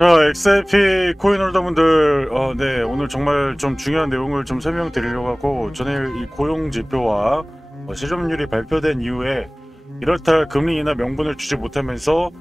자, XRP 코인 홀더분들, 네, 오늘 정말 좀 중요한 내용을 좀 설명드리려고 하고, 전에 이 고용 지표와 실업률이 발표된 이후에 이렇다 할 금리 인하 명분을 주지 못하면서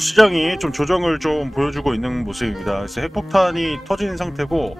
시장이 좀 조정을 좀 보여주고 있는 모습입니다. 그래서 핵폭탄이 터진 상태고,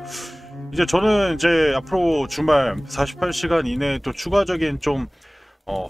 이제 저는 이제 앞으로 주말 48시간 이내에 또 추가적인 좀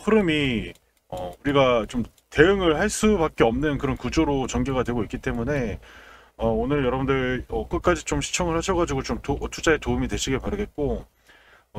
흐름이 우리가 좀 대응을 할 수밖에 없는 그런 구조로 전개가 되고 있기 때문에 오늘 여러분들 끝까지 좀 시청을 하셔가지고 좀 투자에 도움이 되시길 바라겠고,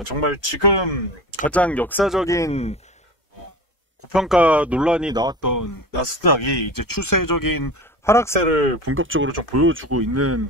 정말 지금 가장 역사적인 고평가 논란이 나왔던 나스닥이 이제 추세적인 하락세를 본격적으로 좀 보여주고 있는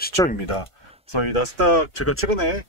시점입니다. 그래서 이 나스닥 제가 최근에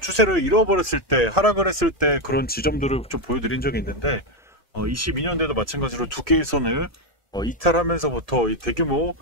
추세를 잃어버렸을 때, 하락을 했을 때 그런 지점들을 좀 보여드린 적이 있는데, 22년대도 마찬가지로 두 개의 선을 이탈하면서부터 이 대규모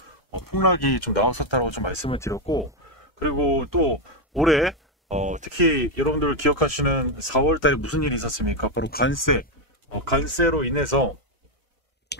폭락이 좀 나왔었다고 좀 말씀을 드렸고, 그리고 또 올해 특히 여러분들 기억하시는 4월 달에 무슨 일이 있었습니까? 바로 관세로 인해서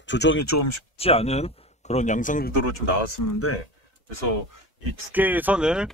조정이 좀 쉽지 않은 그런 양상 구도로 좀 나왔었는데, 그래서 이 두 개의 선을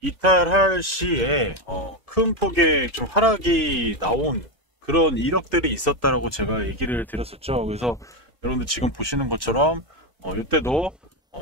이탈할 시에 큰 폭의 좀 하락이 나온 그런 이력들이 있었다라고 제가 얘기를 드렸었죠. 그래서 여러분들 지금 보시는 것처럼 이때도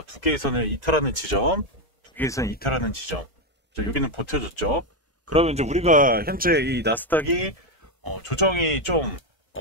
두 개의 선을 이탈하는 지점, 두 개의 선을 이탈하는 지점, 여기는 버텨줬죠. 그러면 이제 우리가 현재 이 나스닥이 조정이 좀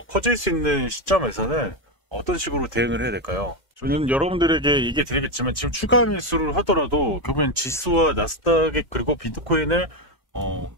커질 수 있는 시점에서는 어떤 식으로 대응을 해야 될까요? 저는 여러분들에게 얘기 드리겠지만 지금 추가 매수를 하더라도 결국엔 지수와 나스닥 그리고 비트코인을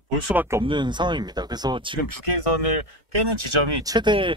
볼 수밖에 없는 상황입니다. 그래서 지금 주기선을 깨는 지점이 최대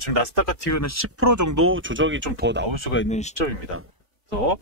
지금 나스닥 같은 경우는 10% 정도 조정이 좀 더 나올 수가 있는 시점입니다. 그래서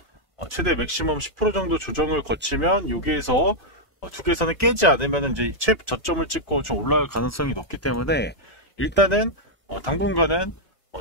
최대 맥시멈 10% 정도 조정을 거치면 여기에서 두 개선을 깨지 않으면 이제 최저점을 찍고 좀 올라갈 가능성이 높기 때문에 일단은 당분간은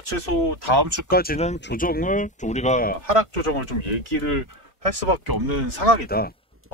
최소 다음 주까지는 조정을 우리가 하락 조정을 좀 얘기를 할 수밖에 없는 상황이다.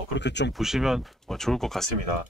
그렇게 좀 보시면 좋을 것 같습니다.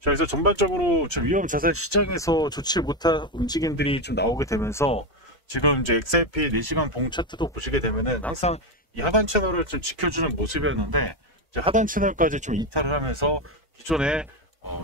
자, 그래서 전반적으로 좀 위험 자산 시장에서 좋지 못한 움직임들이 좀 나오게 되면서 지금 이제 XRP 4시간 봉 차트도 보시게 되면은 항상 이 하단 채널을 좀 지켜주는 모습이었는데 이제 하단 채널까지 좀 이탈을 하면서 기존에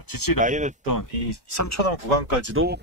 지지 라인했던 이 3,000원 구간까지도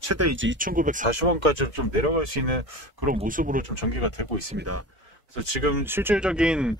최대 이제 2,940원까지 좀 내려갈 수 있는 그런 모습으로 좀 전개가 되고 있습니다. 그래서 지금 실질적인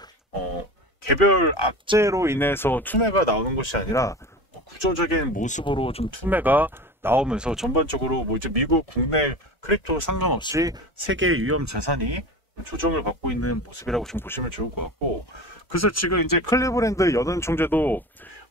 개별 악재로 인해서 투매가 나오는 것이 아니라 구조적인 모습으로 좀 투매가 나오면서 전반적으로 뭐 이제 미국 국내 크립토 상관없이 세계의 위험 자산이 조정을 받고 있는 모습이라고 좀 보시면 좋을 것 같고, 그래서 지금 이제 클리브랜드 연은 총재도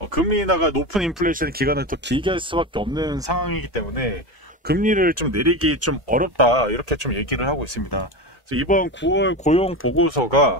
금리 인하가 높은 인플레이션 기간을 더 길게 할 수밖에 없는 상황이기 때문에 금리를 좀 내리기 좀 어렵다 이렇게 좀 얘기를 하고 있습니다. 그래서 이번 9월 고용 보고서가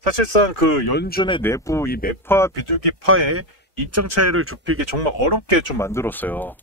사실상 그 연준의 내부 이 매파 비둘기파의 입장 차이를 좁히기 정말 어렵게 좀 만들었어요.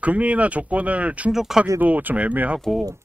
금리 인하 조건을 충족하기도 좀 애매하고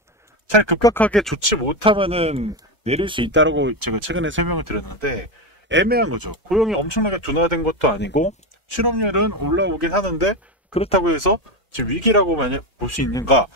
잘 급격하게 좋지 못하면은 내릴 수 있다라고 제가 최근에 설명을 드렸는데 애매한 거죠. 고용이 엄청나게 둔화된 것도 아니고 실업률은 올라오긴 하는데 그렇다고 해서 지금 위기라고 만약 볼 수 있는가?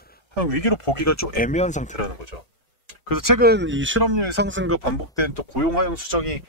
위기로 보기가 좀 애매한 상태라는 거죠. 그래서 최근 이 실업률 상승과 반복된 또 고용 하향 수정이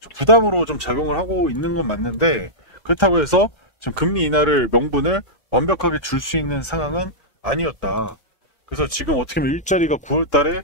좀 부담으로 좀 작용을 하고 있는 건 맞는데 그렇다고 해서 지금 금리 인하를 명분을 완벽하게 줄 수 있는 상황은 아니었다. 그래서 지금 어떻게 보면 일자리가 9월 달에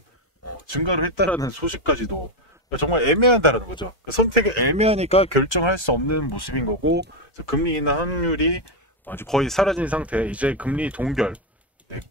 증가를 했다라는 소식까지도 정말 애매하다는 거죠. 선택이 애매하니까 결정할 수 없는 모습인 거고, 금리 인하 확률이 아주 거의 사라진 상태. 이제 금리 동결.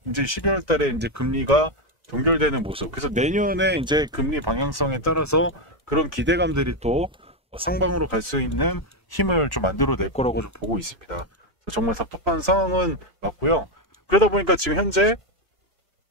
이제 12월 달에 이제 금리가 동결되는 모습. 그래서 내년에 이제 금리 방향성에 따라서 그런 기대감들이 또 상방으로 갈 수 있는 힘을 좀 만들어낼 거라고 좀 보고 있습니다. 그래서 정말 섭섭한 상황은 맞고요. 그러다 보니까 지금 현재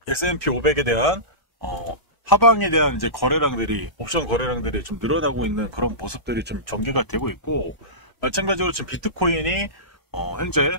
S&P 500에 대한 하방에 대한 이제 거래량들이 옵션 거래량들이 좀 늘어나고 있는 그런 모습들이 좀 전개가 되고 있고, 마찬가지로 지금 비트코인이 현재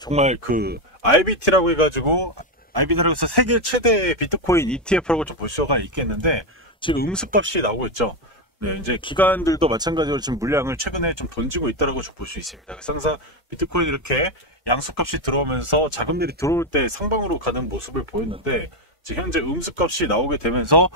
정말 그 IBT라고 해가지고 IBT라고 해서 세계 최대 비트코인 ETF라고 좀 볼 수가 있겠는데 지금 음습값이 나오고 있죠. 네, 이제 기관들도 마찬가지로 지금 물량을 최근에 좀 던지고 있다라고 좀 볼 수 있습니다. 그래서 항상 비트코인 이렇게 양수값이 들어오면서 자금들이 들어올 때 상방으로 가는 모습을 보였는데 지금 현재 음수값이 나오게 되면서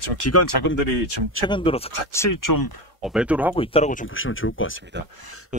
지금 기관 자금들이 지금 최근 들어서 같이 좀 매도를 하고 있다라고 좀 보시면 좋을 것 같습니다.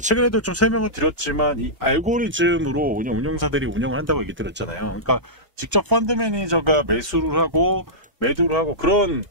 최근에도 좀 설명을 드렸지만 이 알고리즘으로 운영사들이 운영을 한다고 얘기 드렸잖아요. 그러니까 직접 펀드 매니저가 매수를 하고 매도를 하고 그런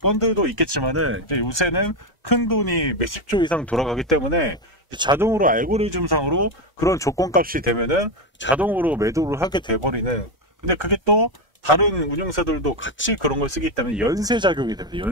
펀드도 있겠지만은 이제 요새는 큰 돈이 몇십 조 이상 돌아가기 때문에 자동으로 알고리즘상으로 그런 조건값이 되면은 자동으로 매도를 하게 돼버리는. 근데 그게 또 다른 운영사들도 같이 그런 걸 쓰기 때문에 연쇄작용이 됩니다.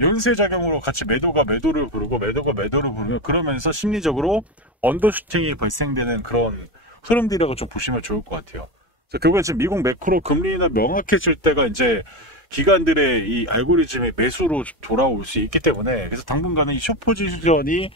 연쇄작용으로 같이 매도가 매도를 부르고 매도가 매도를 부르면 그러면서 심리적으로 언더슈팅이 발생되는 그런 흐름들이라고 좀 보시면 좋을 것 같아요. 그래서 결국에 지금 미국 매크로 금리가 명확해질 때가 이제 기관들의 이 알고리즘이 매수로 돌아올 수 있기 때문에 그래서 당분간은 이 숏포지션이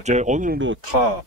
이제 어느 정도 다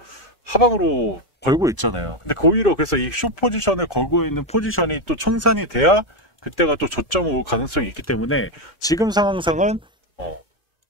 하방으로 걸고 있잖아요. 근데 오히려 그래서 이 숏포지션에 걸고 있는 포지션이 또 청산이 돼야 그때가 또 저점 올 가능성이 있기 때문에 지금 상황상은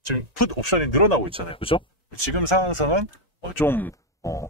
지금 풋 옵션이 늘어나고 있잖아요. 그죠? 지금 상황상은 좀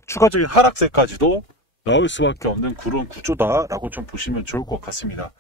추가적인 하락세까지도 나올 수밖에 없는 그런 구조다라고 좀 보시면 좋을 것 같습니다.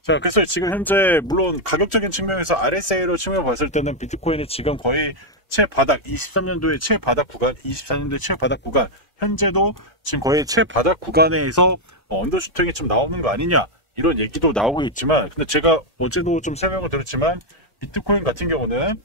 자, 그래서 지금 현재 물론 가격적인 측면에서 RSI로 측면을 봤을 때는 비트코인은 지금 거의 최바닥, 23년도의 최바닥 구간, 24년도의 최바닥 구간, 현재도 지금 거의 최바닥 구간에서 언더슈팅이 좀 나오는 거 아니냐 이런 얘기도 나오고 있지만, 근데 제가 어제도 좀 설명을 드렸지만 비트코인 같은 경우는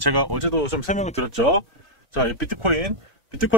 제가 어제도 좀 설명을 드렸죠. 자, 이 비트코인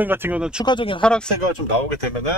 같은 경우는 추가적인 하락세가 좀 나오게 되면은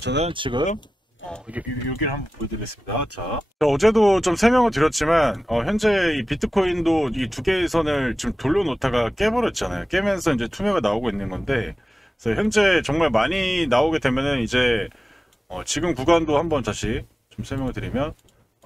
저는 지금 여기를 한번 보여드리겠습니다. 자, 어제도 좀 설명을 드렸지만 현재 이 비트코인도 이 두 개의 선을 좀 돌려놓다가 깨버렸잖아요. 깨면서 이제 투매가 나오고 있는 건데, 그래서 현재 정말 많이 나오게 되면은 이제 지금 구간도 한번 다시 좀 설명을 드리면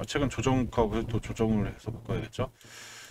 최근 조정하고 또 조정을 해서 바꿔야겠죠.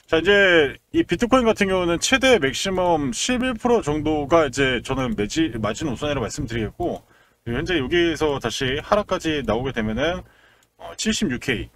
자, 이제 이 비트코인 같은 경우는 최대 맥시멈 11% 정도가 이제 저는 마진 우선이라고 말씀드리겠고, 현재 여기에서 다시 하락까지 나오게 되면은 76K.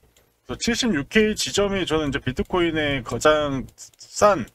그래서 76K 지점이 저는 이제 비트코인의 가장 싼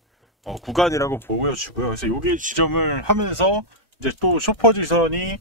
구간이라고 보여주고요. 그래서 여기 지점을 하면서 이제 또 숏포지션이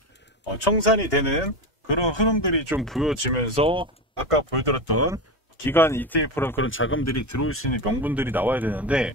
청산이 되는 그런 흐름들이 좀 보여지면서 아까 보여드렸던 기간 ETF랑 그런 자금들이 들어올 수 있는 명분들이 나와야 되는데,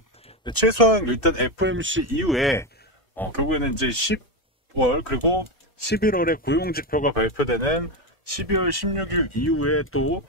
최소한 일단 FOMC 이후에 결국에는 이제 10월 그리고 11월에 고용지표가 발표되는 12월 16일 이후에 또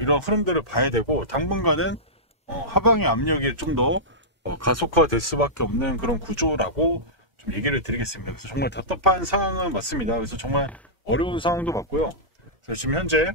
이런 흐름들을 봐야 되고, 당분간은 하방의 압력이 좀 더 가속화될 수밖에 없는 그런 구조라고 좀 얘기를 드리겠습니다. 그래서 정말 답답한 상황은 맞습니다. 그래서 정말 어려운 상황도 맞고요. 그래서 지금 현재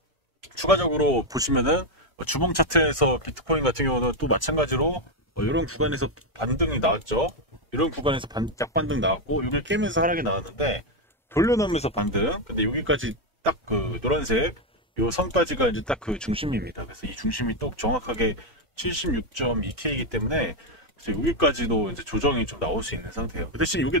추가적으로 보시면은 주봉 차트에서 비트코인 같은 경우는 또 마찬가지로 이런 구간에서 반등이 나왔죠. 이런 구간에서 약반등 나왔고, 여기를 깨면서 하락이 나왔는데 돌려놓으면서 반등. 근데 여기까지 딱 그 노란색 요 선까지가 이제 딱 그 중심입니다. 그래서 이 중심이 또 정확하게 76.2K이기 때문에 그래서 여기까지도 이제 조정이 좀 나올 수 있는 상태예요. 그 대신 여기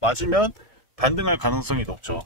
맞으면 반등할 가능성이 높죠.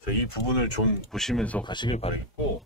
그래서 이 부분을 좀 보시면서 가시길 바라겠고,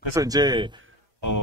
그래서 이제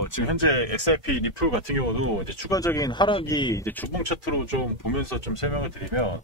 지금 현재 XRP 리플 같은 경우도 이제 추가적인 하락이 이제 주봉 차트로 좀 보면서 좀 설명을 드리면,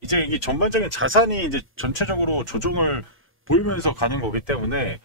이제 이 전반적인 자산이 이제 전체적으로 조정을 보이면서 가는 거기 때문에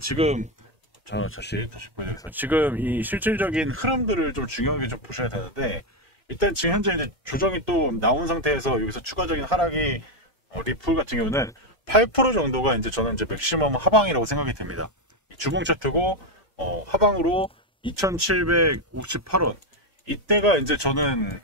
지금 다시 보여드리겠습니다. 지금 이 실질적인 흐름들을 좀 중요하게 좀 보셔야 되는데, 일단 지금 현재 이제 조정이 또 나온 상태에서 여기서 추가적인 하락이 리플 같은 경우는 8% 정도가 이제 저는 이제 맥시멈 하방이라고 생각이 됩니다. 주봉 차트고 하방으로 2,758원, 이때가 이제 저는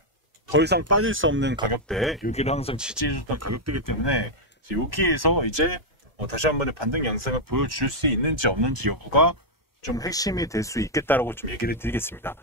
더 이상 빠질 수 없는 가격대, 여기를 항상 지지해줬던 가격대이기 때문에 여기에서 이제 다시 한번의 반등 양상을 보여줄 수 있는지 없는지 여부가 좀 핵심이 될 수 있겠다라고 좀 얘기를 드리겠습니다.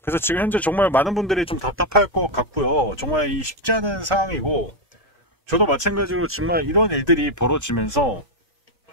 그래서 지금 현재 정말 많은 분들이 좀 답답할 것 같고요. 정말 이 쉽지 않은 상황이고, 저도 마찬가지로 정말 이런 일들이 벌어지면서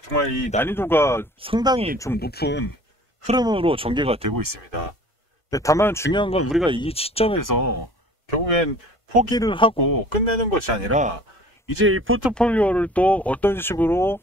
정말 이 난이도가 상당히 좀 높은 흐름으로 전개가 되고 있습니다. 근데 다만 중요한 건 우리가 이 시점에서 결국엔 포기를 하고 끝내는 것이 아니라 이제 이 포트폴리오를 또 어떤 식으로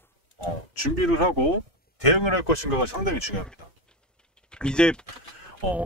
준비를 하고 대응을 할 것인가가 상당히 중요합니다. 이제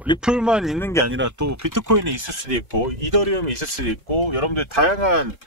리플만 있는 게 아니라 또 비트코인이 있을 수도 있고 이더리움이 있을 수도 있고, 여러분들 다양한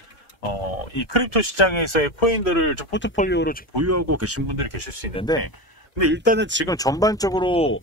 이 크립토 시장에서의 코인들을 좀 포트폴리오로 좀 보유하고 계신 분들이 계실 수 있는데, 근데 일단은 지금 전반적으로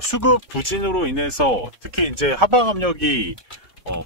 수급 부진으로 인해서 특히 이제 하방 압력이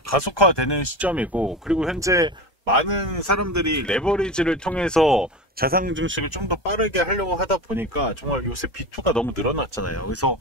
가속화되는 시점이고, 그리고 현재 많은 사람들이 레버리지를 통해서 자산 증식을 좀 더 빠르게 하려고 하다 보니까 정말 요새 B2가 너무 늘어났잖아요. 그래서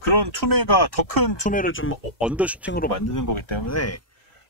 그런 투매가 더 큰 투매를 좀 언더슈팅으로 만드는 거기 때문에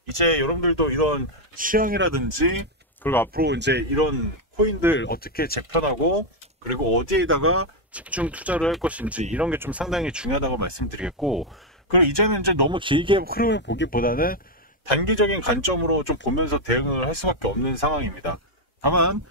이제 여러분들도 이런 시황이라든지 그리고 앞으로 이제 이런 코인들 어떻게 재편하고 그리고 어디에다가 집중 투자를 할 것인지 이런 게 좀 상당히 중요하다고 말씀드리겠고, 그럼 이제는 이제 너무 길게 흐름을 보기보다는 단기적인 관점으로 좀 보면서 대응을 할 수밖에 없는 상황입니다. 다만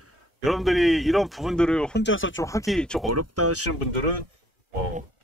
여러분들이 이런 부분들을 혼자서 좀 하기 좀 어렵다 하시는 분들은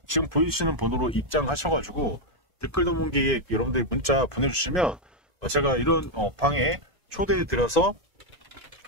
지금 보이시는 번호로 입장하셔가지고 댓글 전문기에 여러분들이 문자 보내주시면 제가 이런 방에 초대해 드려서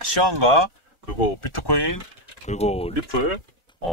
시황과 그리고 비트코인 그리고 리플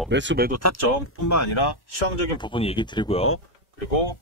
매수 매도 타점 뿐만 아니라 시황적인 부분 얘기 드리고요. 그리고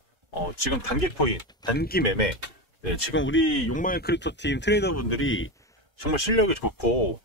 지금 단기 코인 단기 매매, 네, 지금 우리 욕망의 크립토 팀 트레이더 분들이 정말 실력이 좋고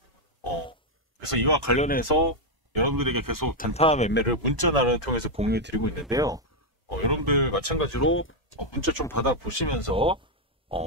그래서 이와 관련해서 여러분들에게 계속 단타 매매를 문자 나를 통해서 공유해 드리고 있는데요. 여러분들 마찬가지로 문자 좀 받아 보시면서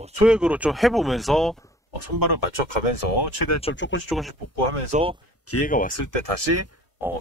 소액으로 좀 해보면서 손발을 맞춰가면서 최대한 좀 조금씩 복구하면서 기회가 왔을 때 다시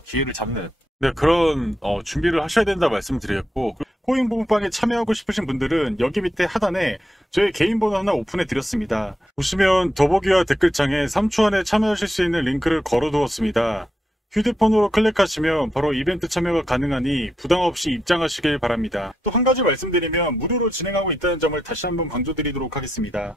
기회를 잡는, 네, 그런 준비를 하셔야 된다 말씀드리겠고, 코인 부분방에 참여하고 싶으신 분들은 여기 밑에 하단에 저희 개인 번호 하나 오픈해 드렸습니다. 보시면 더보기와 댓글창에 3초 안에 참여하실 수 있는 링크를 걸어 두었습니다. 휴대폰으로 클릭하시면 바로 이벤트 참여가 가능하니 부담없이 입장하시길 바랍니다. 또 한 가지 말씀드리면 무료로 진행하고 있다는 점을 다시 한번 강조드리도록 하겠습니다.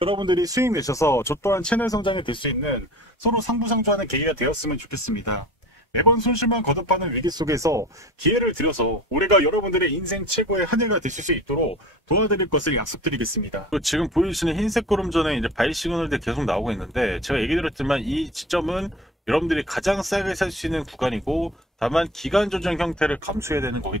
여러분들이 수익 내셔서 저 또한 채널 성장이 될 수 있는 서로 상부상조하는 계기가 되었으면 좋겠습니다. 매번 손실만 거듭하는 위기 속에서 기회를 드려서 올해가 여러분들의 인생 최고의 한 해가 되실 수 있도록 도와드릴 것을 약속드리겠습니다. 지금 보이시는 흰색 구름전에 이제 바이 시그널들이 계속 나오고 있는데, 제가 얘기 드렸지만 이 시점은 여러분들이 가장 싸게 살 수 있는 구간이고, 다만 기간 조정 형태를 감수해야 되는 거기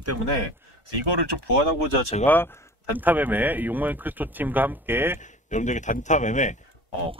때문에 이거를 좀 보완하고자 제가 단타 매매 욕망의 크립토 팀과 함께 여러분들에게 단타 매매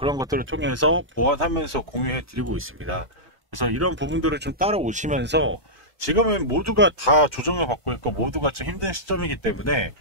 그런 것들을 통해서 보완하면서 공유해 드리고 있습니다. 그래서 이런 부분들을 좀 따라오시면서, 지금은 모두가 다 조정을 받고 있고 모두가 좀 힘든 시점이기 때문에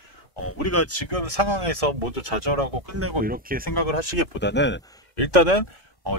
우리가 지금 상황에서 모두 좌절하고 끝내고 이렇게 생각을 하시기보다는 일단은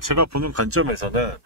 제가 보는 관점에서는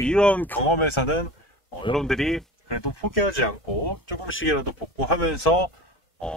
이런 경험에서는 여러분들이 그래도 포기하지 않고 조금씩이라도 복구하면서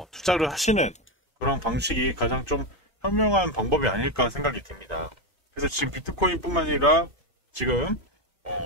투자를 하시는 그런 방식이 가장 좀 현명한 방법이 아닐까 생각이 듭니다. 그래서 지금 비트코인 뿐만 아니라 지금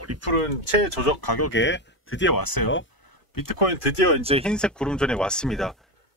리플은 최저적 가격에 드디어 왔어요. 비트코인 드디어 이제 흰색 구름전에 왔습니다.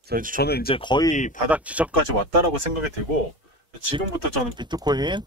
그래서 저는 이제 거의 바닥 지점까지 왔다라고 생각이 되고, 지금부터 저는 비트코인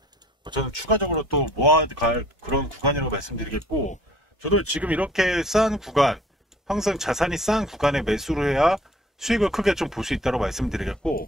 저는 추가적으로 또 모아갈 그런 구간이라고 말씀드리겠고, 저도 지금 이렇게 싼 구간, 항상 자산이 싼 구간에 매수를 해야 수익을 크게 좀 볼 수 있다고 말씀드리겠고,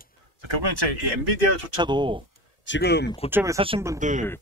결국엔 이제 이 엔비디아조차도 지금 고점에 사신 분들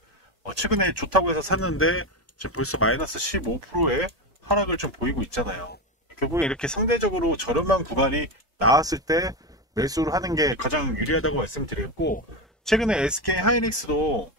최근에 좋다고 해서 샀는데 지금 벌써 마이너스 15%의 하락을 좀 보이고 있잖아요. 결국에 이렇게 상대적으로 저렴한 구간이 나왔을 때 매수를 하는 게 가장 유리하다고 말씀드리겠고, 최근에 SK 하이닉스도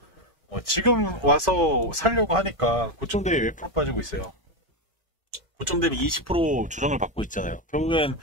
지금 와서 살려고 하니까 고점 대비 몇 프로 빠지고 있어요. 고점 대비 20% 조정을 받고 있잖아요. 결국엔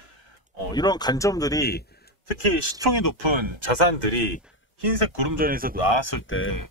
이런 관점들이 특히 시총이 높은 자산들이 흰색 구름전에서 나왔을 때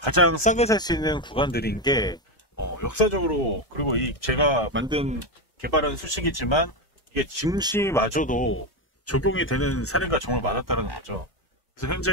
가장 싸게 살 수 있는 구간들인 게 역사적으로, 그리고 제가 만든 개발한 수식이지만 이게 증시마저도 적용이 되는 사례가 정말 많았다는 거죠. 그래서 현재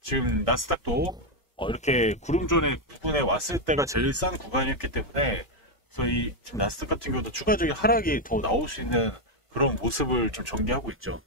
지금 나스닥도 이렇게 구름존의 부분에 왔을 때가 제일 싼 구간이었기 때문에, 그래서 지금 나스닥 같은 경우도 추가적인 하락이 더 나올 수 있는 그런 모습을 좀 전개하고 있죠.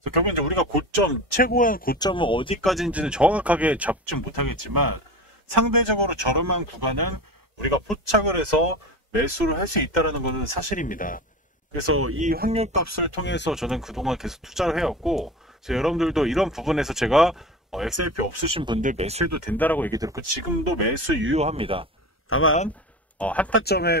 그래서 결국 이제 우리가 고점, 최고의 고점은 어디까지인지는 정확하게 잡지 못하겠지만 상대적으로 저렴한 구간은 우리가 포착을 해서 매수를 할 수 있다는 것은 사실입니다. 그래서 이 확률값을 통해서 저는 그동안 계속 투자를 해왔고, 그래서 여러분들도 이런 부분에서 제가 XRP 없으신 분들 매수해도 된다라고 얘기 드렸고, 지금도 매수 유효합니다. 다만 한 타점에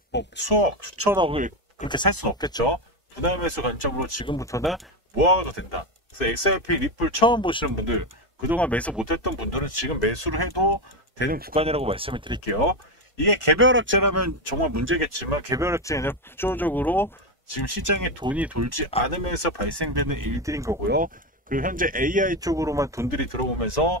수억, 수천억을 그렇게 살 수는 없겠죠. 분할 매수 관점으로 지금부터는 모아가도 된다. 그래서 XRP 리플 처음 보시는 분들, 그동안 매수 못했던 분들은 지금 매수를 해도 되는 구간이라고 말씀을 드릴게요. 이게 개별 악재라면 정말 문제겠지만 개별 악재는 아니라 구조적으로 지금 시장에 돈이 돌지 않으면서 발생되는 일들인 거고요. 그리고 현재 AI 쪽으로만 돈들이 들어오면서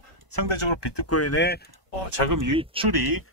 상대적으로 비트코인의 자금 유출이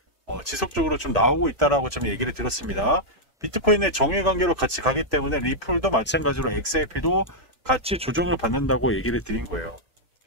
지속적으로 좀 나오고 있다라고 좀 얘기를 들었습니다. 비트코인의 정액관계로 같이 가기 때문에 리플도 마찬가지로 XRP도 같이 조정을 받는다고 얘기를 드린 거예요.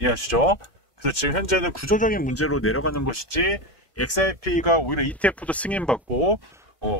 이해하시죠? 그래서 지금 현재는 구조적인 문제로 내려가는 것이지 XRP가 오히려 ETF도 승인받고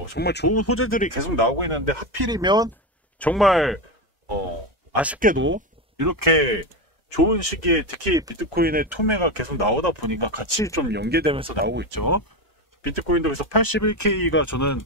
정말 좋은 호재들이 계속 나오고 있는데 하필이면 정말 아쉽게도 이렇게 좋은 시기에 특히 비트코인의 토매가 계속 나오다 보니까 같이 좀 연계되면서 나오고 있죠. 비트코인도 그래서 81K가 저는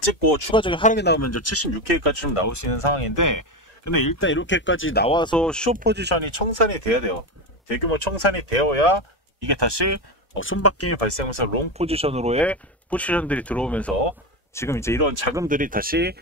찍고 추가적인 하락이 나오면 76K까지 좀 나올 수 있는 상황인데, 근데 일단 이렇게까지 나와서 숏 포지션이 청산이 돼야 돼요. 대규모 청산이 되어야 이게 다시 손바뀜이 발생하면서 롱 포지션으로의 포지션들이 들어오면서 지금 이제 이런 자금들이 다시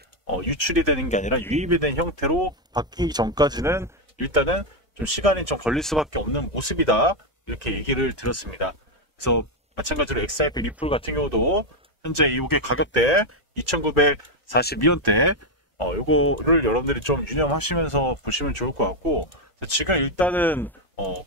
유출이 되는 게 아니라 유입이 된 형태로 바뀌기 전까지는 일단은 좀 시간이 좀 걸릴 수밖에 없는 모습이다, 이렇게 얘기를 들었습니다. 그래서 마찬가지로 XRP 리플 같은 경우도 현재 이게 가격대 2,942원대 요거를 여러분들이 좀 유념하시면서 보시면 좋을 것 같고, 지금 일단은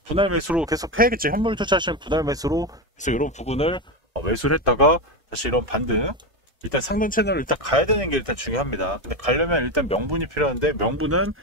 분할 매수로 계속 해야겠죠. 현물 투자하시는 분할 매수로 그래서 이런 부분을 매수를 했다가 다시 이런 반등, 일단 상단 채널을 일단 가야 되는 게 일단 중요합니다. 근데 가려면 일단 명분이 필요한데 명분은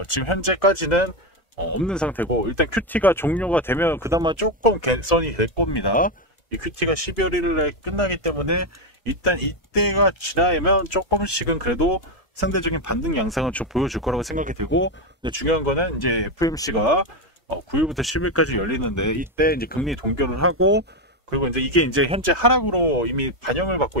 지금 현재까지는 없는 상태고, 일단 QT가 종료가 되면 그나마 조금 개선이 될 겁니다. 이 QT가 12월 1일에 끝나기 때문에 일단 이때가 지나면 조금씩은 그래도 상대적인 반등 양상을 좀 보여줄 거라고 생각이 들고, 중요한 거는 이제 FOMC가 9일부터 10일까지 열리는데 이때 이제 금리 동결을 하고, 그리고 이제 이게 이제 현재 하락으로 이미 반영을 받고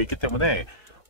있기 때문에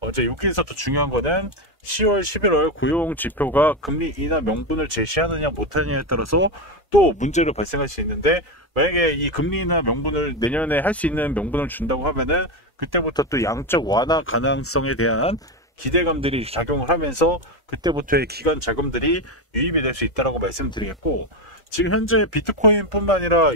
이제 여기서 더 중요한 거는 10월, 11월 고용 지표가 금리 인하 명분을 제시하느냐 못하느냐에 따라서 또 문제를 발생할 수 있는데, 만약에 이 금리 인하 명분을 내년에 할 수 있는 명분을 준다고 하면은 그때부터 또 양적 완화 가능성에 대한 기대감들이 작용을 하면서 그때부터의 기관 자금들이 유입이 될 수 있다라고 말씀드리겠고, 지금 현재 비트코인뿐만 아니라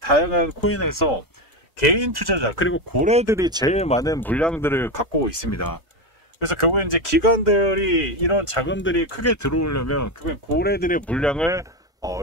다양한 코인에서 개인 투자자 그리고 고래들이 제일 많은 물량들을 갖고 있습니다. 그래서 결국에 이제 기관들이 이런 자금들이 크게 들어오려면 그 고래들의 물량을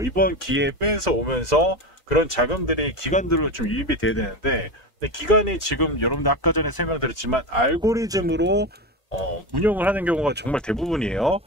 이번 기회에 빼서 오면서 그런 자금들이 기관들로 좀 유입이 돼야 되는데, 근데 기관이 지금 여러분들 아까 전에 설명드렸지만 알고리즘으로 운영을 하는 경우가 정말 대부분이에요.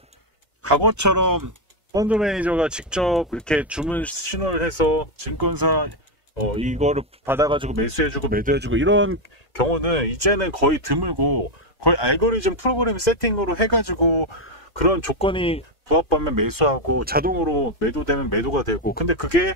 과거처럼 펀드 매니저가 직접 이렇게 주문 신호를 해서 증권사 이거를 받아가지고 매수해주고 매도해주고 이런 경우는 이제는 거의 드물고, 거의 알고리즘 프로그램 세팅으로 해가지고 그런 조건이 부합하면 매수하고 자동으로 매도되면 매도가 되고, 근데 그게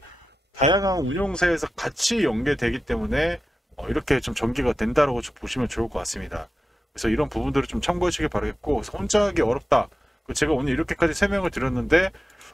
다양한 운용사에서 같이 연계되기 때문에 이렇게 좀 전개가 된다라고 좀 보시면 좋을 것 같습니다. 그래서 이런 부분들을 좀 참고하시길 바라겠고, 혼자 하기 어렵다, 제가 오늘 이렇게까지 설명을 드렸는데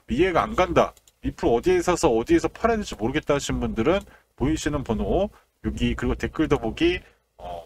이해가 안 간다, 리플 어디에 사서 어디에서 팔아야 될지 모르겠다 하시는 분들은 보이시는 번호 여기 그리고 댓글도 보기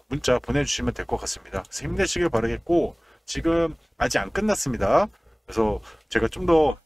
문자 보내주시면 될 것 같습니다. 그래서 힘내시길 바라겠고, 지금 아직 안 끝났습니다. 그래서 제가 좀 더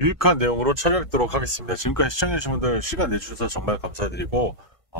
유익한 내용으로 찾아뵙도록 하겠습니다. 지금까지 시청해주신 분들 시간 내주셔서 정말 감사드리고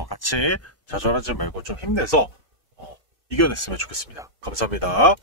같이 좌절하지 말고 좀 힘내서 이겨냈으면 좋겠습니다. 감사합니다.